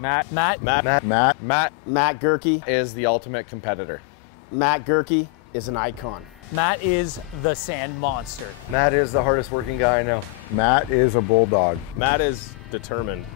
Matt Goerke is the ultimate competitor. Matt Goerke is an icon. Matt is the sand monster. Matt is the hardest working guy I know. Matt is a bulldog. Matt is determined.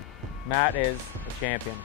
Matt is a champion.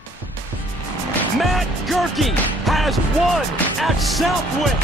Matt Goerke has won at Southwick.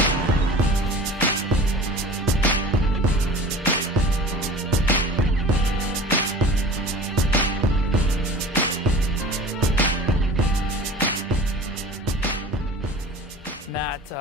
Matt,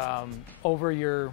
over your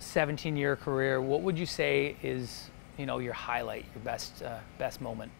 17-year career, what would you say is, your highlight, your best moment?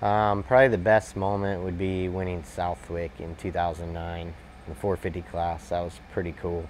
Probably the best moment would be winning Southwick in 2009 in the 450 class. That was pretty cool.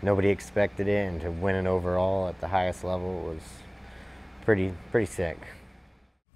Nobody expected it, and to win it overall at the highest level was pretty sick.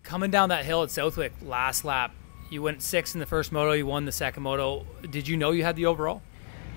Coming down that hill at Southwick last lap, you went 6th in the first moto, you won the second moto. Did you know you had the overall?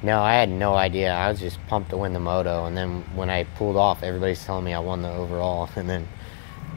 No, I had no idea. I was just pumped to win the moto, and then when I pulled off, everybody's telling me I won the overall, and then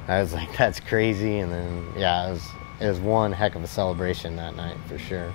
I was like, that's crazy. And then, yeah, it was one heck of a celebration that night for sure.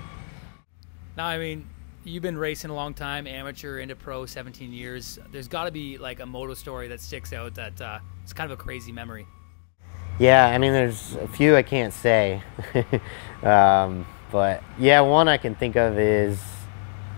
Now, you've been racing a long time, amateur into pro, 17 years. There's got to be like a moto story that sticks out that it's kind of a crazy memory. Yeah, there's a few I can't say. But yeah, one I can think of is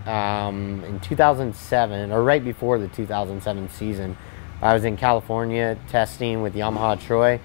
in 2007, or right before the 2007 season, I was in California testing with Yamaha Troy,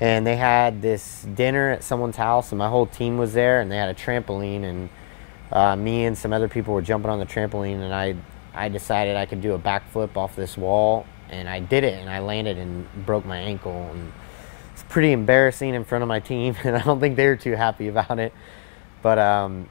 and they had this dinner at someone's house, and my whole team was there, and they had a trampoline, and me and some other people were jumping on the trampoline, and I decided I could do a backflip off this wall, and I did it, and I landed and broke my ankle, and it's pretty embarrassing in front of my team, and I don't think they were too happy about it, but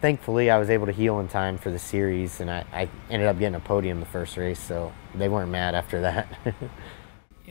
thankfully, I was able to heal in time for the series, and I ended up getting a podium the first race, so they weren't mad after that.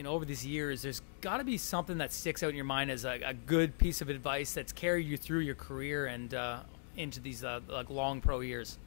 Over these years, there's got to be something that sticks out in your mind as a good piece of advice that's carried you through your career and into these long pro years.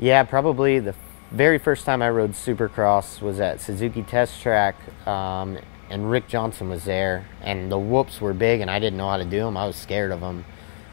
Yeah, probably the very first time I rode Supercross was at Suzuki Test Track, and Rick Johnson was there, and the whoops were big, and I didn't know how to do them. I was scared of them.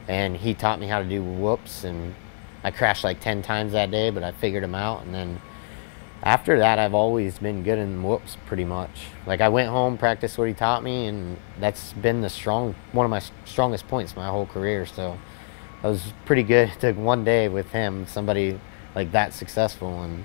And he taught me how to do whoops, and I crashed like 10 times that day, but I figured them out. And then after that, I've always been good in whoops pretty much. Like, I went home, practiced what he taught me, and that's been one of my strongest points my whole career. So I was pretty good. It took one day with him, somebody like that successful, and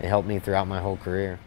it helped me throughout my whole career.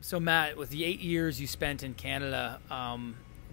So Matt, with the 8 years you spent in Canada,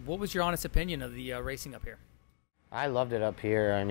what was your honest opinion of the racing up here? I loved it up here.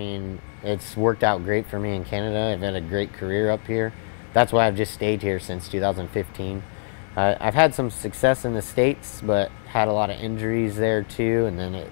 It's worked out great for me in Canada. I've had a great career up here. That's why I've just stayed here since 2015. I've had some success in the States, but had a lot of injuries there too, and then it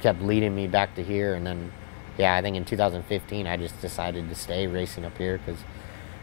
kept leading me back to here. And then, yeah, I think in 2015 I just decided to stay racing up here because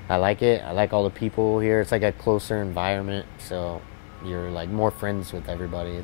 I like it. I like all the people here. It's like a closer environment, so you're like more friends with everybody.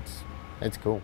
It's cool.